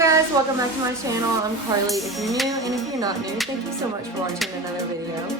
guys, welcome back to my channel. I'm Carly if you're new, and if you're not new, thank you so much for watching another video.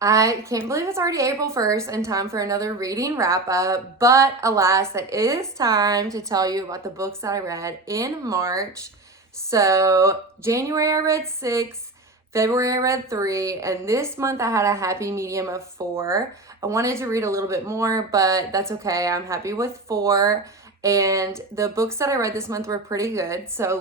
I can't believe it's already April 1st and time for another reading wrap up, but alas, it is time to tell you about the books that I read in March. So January I read 6, February I read 3, and this month I had a happy medium of 4. I wanted to read a little bit more, but that's okay. I'm happy with 4. And the books that I read this month were pretty good. So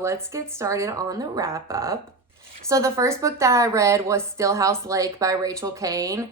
let's get started on the wrap up. So the first book that I read was Stillhouse Lake by Rachel Caine.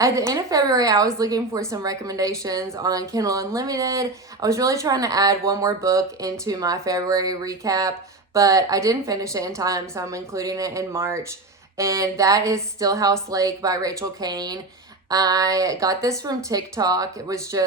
At the end of February, I was looking for some recommendations on Kindle Unlimited. I was really trying to add one more book into my February recap, but I didn't finish it in time, so I'm including it in March. And that is Stillhouse Lake by Rachel Caine. I got this from TikTok. It was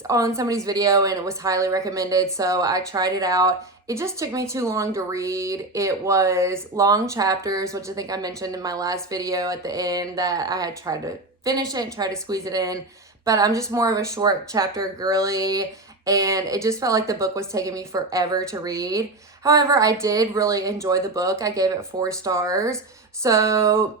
on somebody's video and it was highly recommended, so I tried it out. It just took me too long to read. It was long chapters, which I think I mentioned in my last video at the end that I had tried to finish it and try to squeeze it in, but I'm just more of a short chapter girly, and it just felt like the book was taking me forever to read. However, I did really enjoy the book. I gave it 4 stars. So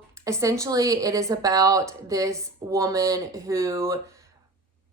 essentially, it is about this woman who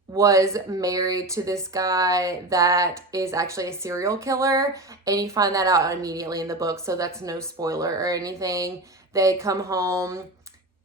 was married to this guy that is actually a serial killer, and you find that out immediately in the book, so that's no spoiler or anything. They come home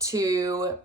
to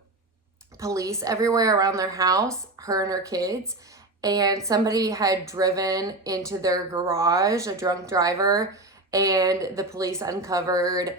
police everywhere around their house, her and her kids, and somebody had driven into their garage, a drunk driver, and the police uncovered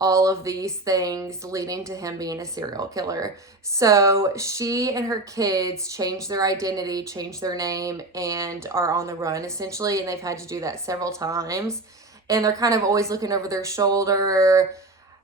all of these things leading to him being a serial killer. So she and her kids changed their identity, changed their name, and are on the run essentially. And they've had to do that several times. And they're kind of always looking over their shoulder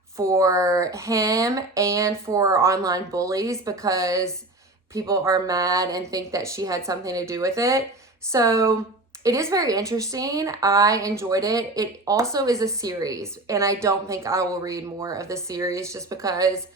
for him and for online bullies because people are mad and think that she had something to do with it. So it is very interesting. I enjoyed it. It also is a series, and I don't think I will read more of the series just because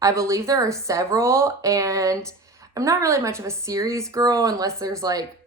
I believe there are several, and I'm not really much of a series girl unless there's like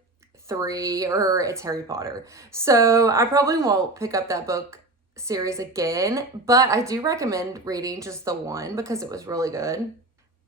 3 or it's Harry Potter. So I probably won't pick up that book series again, but I do recommend reading just the one because it was really good.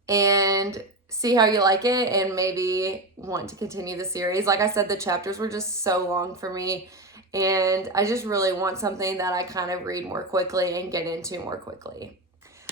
And see how you like it and maybe want to continue the series. Like I said, the chapters were just so long for me, and I just really want something that I kind of read more quickly and get into more quickly.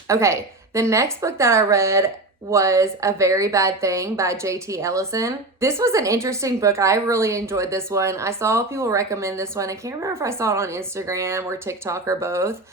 Okay, the next book that I read was A Very Bad Thing by J.T. Ellison. This was an interesting book. I really enjoyed this one. I saw people recommend this one. I can't remember if I saw it on Instagram or TikTok or both,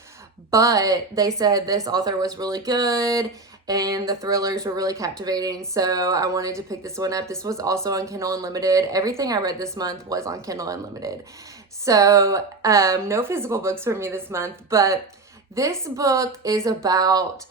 but they said this author was really good and the thrillers were really captivating, so I wanted to pick this one up. This was also on Kindle Unlimited. Everything I read this month was on Kindle Unlimited. So no physical books for me this month, but this book is about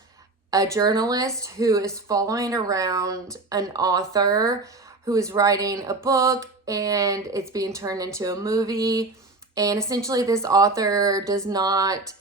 a journalist who is following around an author who is writing a book, and it's being turned into a movie. And essentially this author does not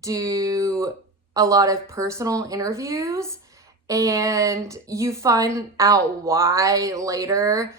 do a lot of personal interviews, and you find out why later.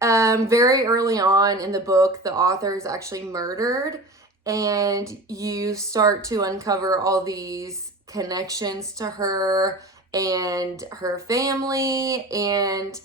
Very early on in the book, the author is actually murdered, and you start to uncover all these connections to her and her family and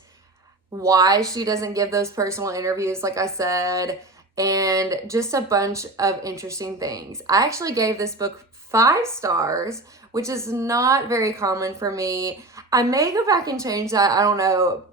why she doesn't give those personal interviews, like I said, and just a bunch of interesting things. I actually gave this book 5 stars, which is not very common for me. I may go back and change that. I don't know.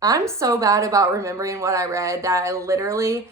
I'm so bad about remembering what I read that I literally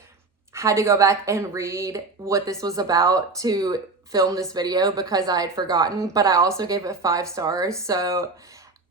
had to go back and read what this was about to film this video because I had forgotten, but I also gave it 5 stars. So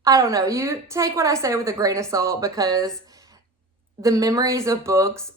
I don't know. You take what I say with a grain of salt because the memories of books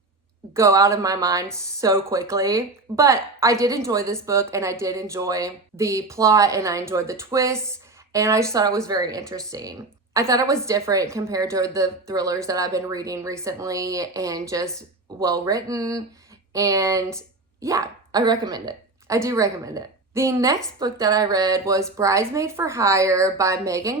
go out of my mind so quickly. But I did enjoy this book, and I did enjoy the plot, and I enjoyed the twists, and I just thought it was very interesting. I thought it was different compared to the thrillers that I've been reading recently, and just well written, and yeah, I recommend it. I do recommend it. The next book that I read was Bridesmaid for Hire by Megan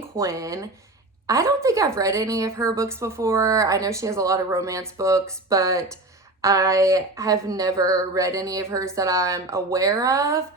Quinn. I don't think I've read any of her books before. I know she has a lot of romance books, but I have never read any of hers that I'm aware of.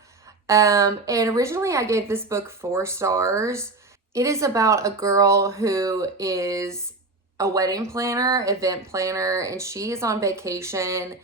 And originally I gave this book 4 stars. It is about a girl who is a wedding planner, event planner, and she is on vacation.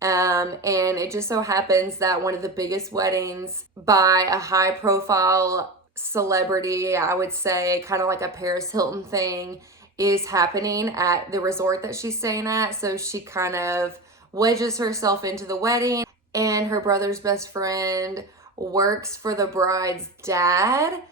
And it just so happens that one of the biggest weddings by a high profile celebrity, I would say kind of like a Paris Hilton thing, is happening at the resort that she's staying at. So she kind of wedges herself into the wedding, and her brother's best friend works for the bride's dad,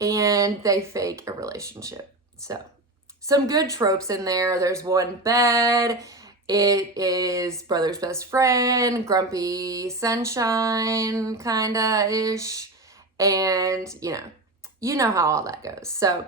and they fake a relationship. So some good tropes in there. There's one bed. It is brother's best friend, grumpy sunshine kinda ish, and you know how all that goes. So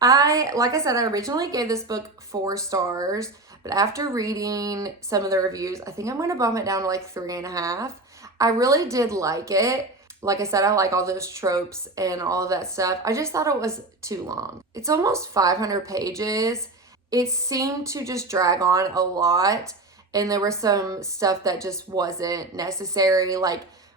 like I said, I originally gave this book 4 stars, but after reading some of the reviews, I think I'm gonna bump it down to like 3.5. I really did like it. Like I said, I like all those tropes and all of that stuff. I just thought it was too long. It's almost 500 pages. It seemed to just drag on a lot, and there was some stuff that just wasn't necessary. Like,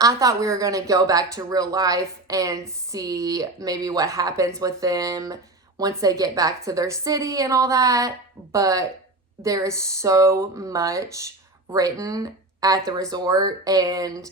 I thought we were going to go back to real life and see maybe what happens with them once they get back to their city and all that, but there is so much written at the resort and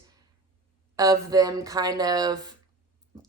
of them kind of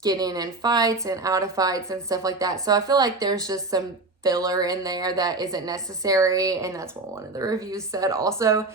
getting in fights and out of fights and stuff like that. So I feel like there's just some filler in there that isn't necessary, and that's what one of the reviews said also.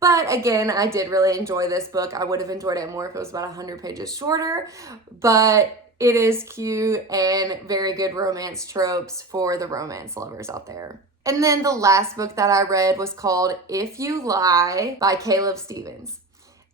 But again, I did really enjoy this book. I would have enjoyed it more if it was about 100 pages shorter, but it is cute and very good romance tropes for the romance lovers out there. And then the last book that I read was called If You Lie by Caleb Stevens.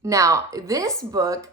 Now, this book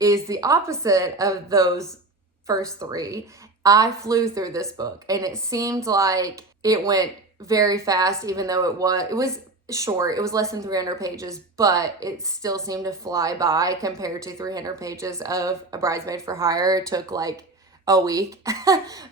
is the opposite of those first 3. I flew through this book, and it seemed like it went very fast, even though it was short. It was less than 300 pages, but it still seemed to fly by compared to 300 pages of A Bridesmaid for Hire. It took like a week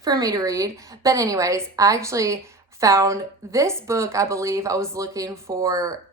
for me to read. But anyways, I actually found this book. I believe I was looking for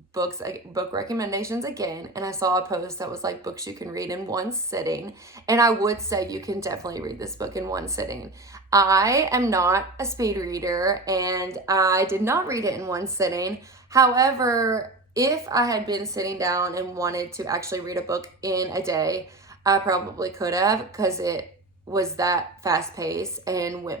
book recommendations again, and I saw a post that was like books you can read in one sitting, and I would say you can definitely read this book in one sitting. I am not a speed reader, and I did not read it in one sitting. However, if I had been sitting down and wanted to actually read a book in a day, I probably could have, because it was that fast paced and went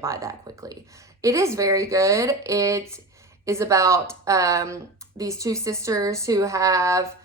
by that quickly. It is very good. It is about these 2 sisters who have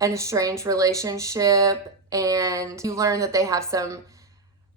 an estranged relationship, and you learn that they have some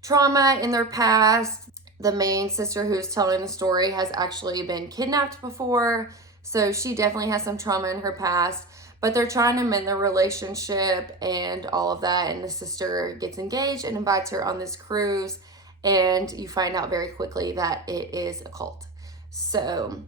trauma in their past. The main sister who's telling the story has actually been kidnapped before, so she definitely has some trauma in her past, but they're trying to mend their relationship and all of that, and the sister gets engaged and invites her on this cruise, and you find out very quickly that it is a cult. So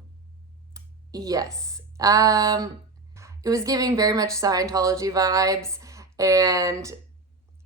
yes, it was giving very much Scientology vibes, and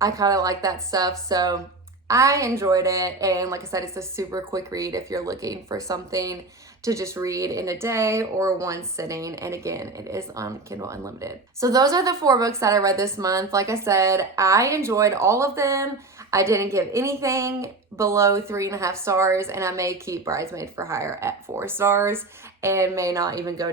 I kind of like that stuff, so I enjoyed it. And like I said, it's a super quick read if you're looking for something to just read in a day or one sitting. And again, it is on Kindle Unlimited. So those are the 4 books that I read this month. Like I said, I enjoyed all of them. I didn't give anything below 3.5 stars, and I may keep Bridesmaid for Hire at 4 stars and may not even go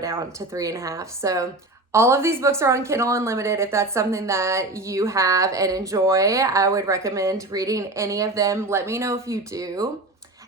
down to 3.5. So all of these books are on Kindle Unlimited. If that's something that you have and enjoy, I would recommend reading any of them. Let me know if you do.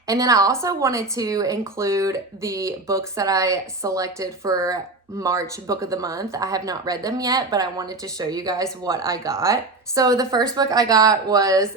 And then I also wanted to include the books that I selected for March Book of the Month. I have not read them yet, but I wanted to show you guys what I got. So the first book I got was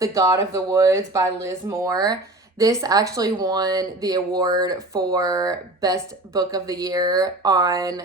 The God of the Woods by Liz Moore. This actually won the award for Best Book of the Year on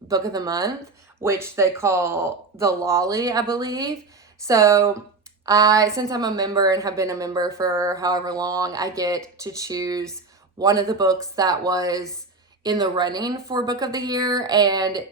Book of the Month, which they call the Lolly, I believe. So since I'm a member and have been a member for however long, I get to choose one of the books that was in the running for Book of the Year, and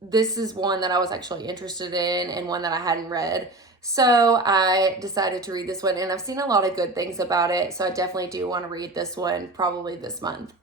this is one that I was actually interested in and one that I hadn't read. So I decided to read this one, and I've seen a lot of good things about it, so I definitely do want to read this one probably this month.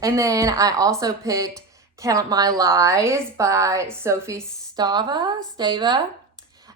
And then I also picked Count My Lies by Sophie Stava.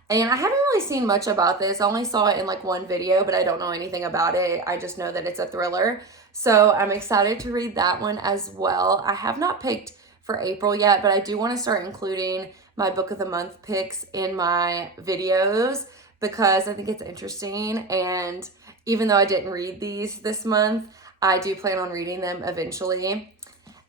And I haven't really seen much about this. I only saw it in like one video, but I don't know anything about it. I just know that it's a thriller. So I'm excited to read that one as well. I have not picked for April yet, but I do want to start including my book of the month picks in my videos because I think it's interesting. And even though I didn't read these this month, I do plan on reading them eventually.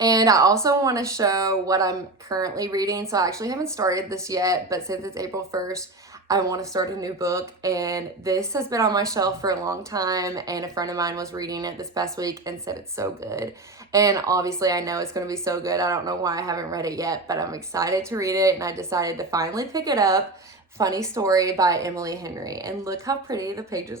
And I also want to show what I'm currently reading. So I actually haven't started this yet, but since it's April 1st, I want to start a new book. And this has been on my shelf for a long time. And a friend of mine was reading it this past week and said it's so good. And obviously I know it's going to be so good. I don't know why I haven't read it yet, but I'm excited to read it. And I decided to finally pick it up. Funny Story by Emily Henry. And look how pretty the pages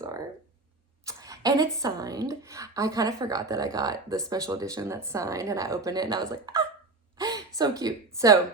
are. And it's signed. I kind of forgot that I got the special edition that's signed, and I opened it and I was like, ah, so cute. So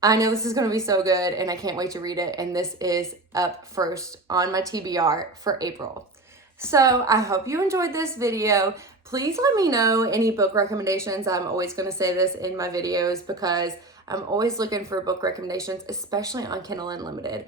I know this is going to be so good, and I can't wait to read it. And this is up first on my TBR for April. So I hope you enjoyed this video. Please let me know any book recommendations. I'm always going to say this in my videos because I'm always looking for book recommendations, especially on Kindle Unlimited.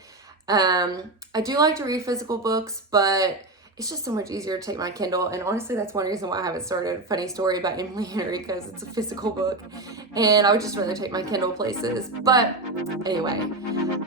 I do like to read physical books, but it's just so much easier to take my Kindle. And honestly, that's one reason why I haven't started Funny Story by Emily Henry, because it's a physical book. And I would just rather take my Kindle places. But anyway,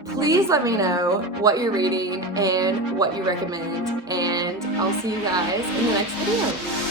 please let me know what you're reading and what you recommend. And I'll see you guys in the next video.